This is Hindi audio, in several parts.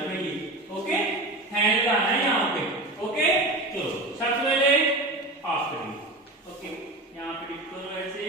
रखना ये। ओके, हैंड लगाना है यहाँ पे। ओके, चलो सबसे पहले ऑफ करिए। ओके, यहाँ पे टिक करो ऐसे।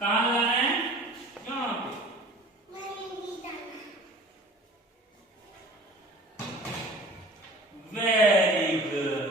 कहाँ लगाना है? यहाँ पे। Very good.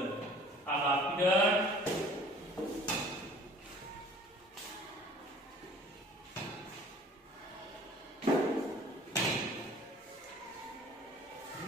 अब आप इधर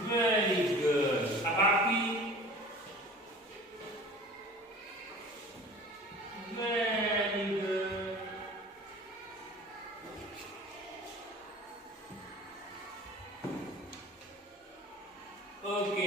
वेरी गुड। अब आपकी वेरी गुड। ओके,